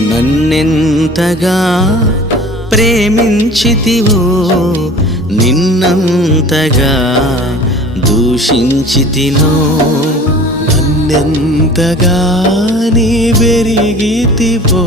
నన్నెంతగా ప్రేమించితివో నిన్నంతగా దూషించితినో నన్నెంతగా నీ వెరిగితివో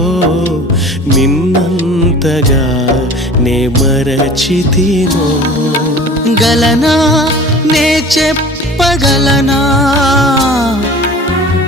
నిన్నంతగా నే మరచితినో గలనా నే చెప్పగలనా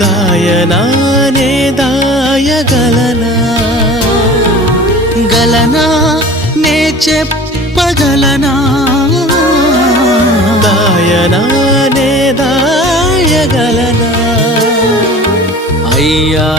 దాయనా నే దాయగలనా గలనా నే చెప్పగలనా దాయనా నే దాయగలనా అయ్యా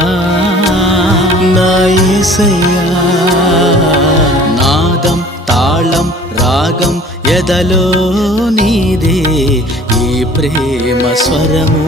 నా యేసయ్యా నాదం తాళం రాగం ఎదలో నీదే ఈ ప్రేమ స్వరము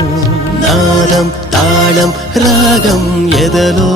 నాదం తాళం రాగం ఎదలో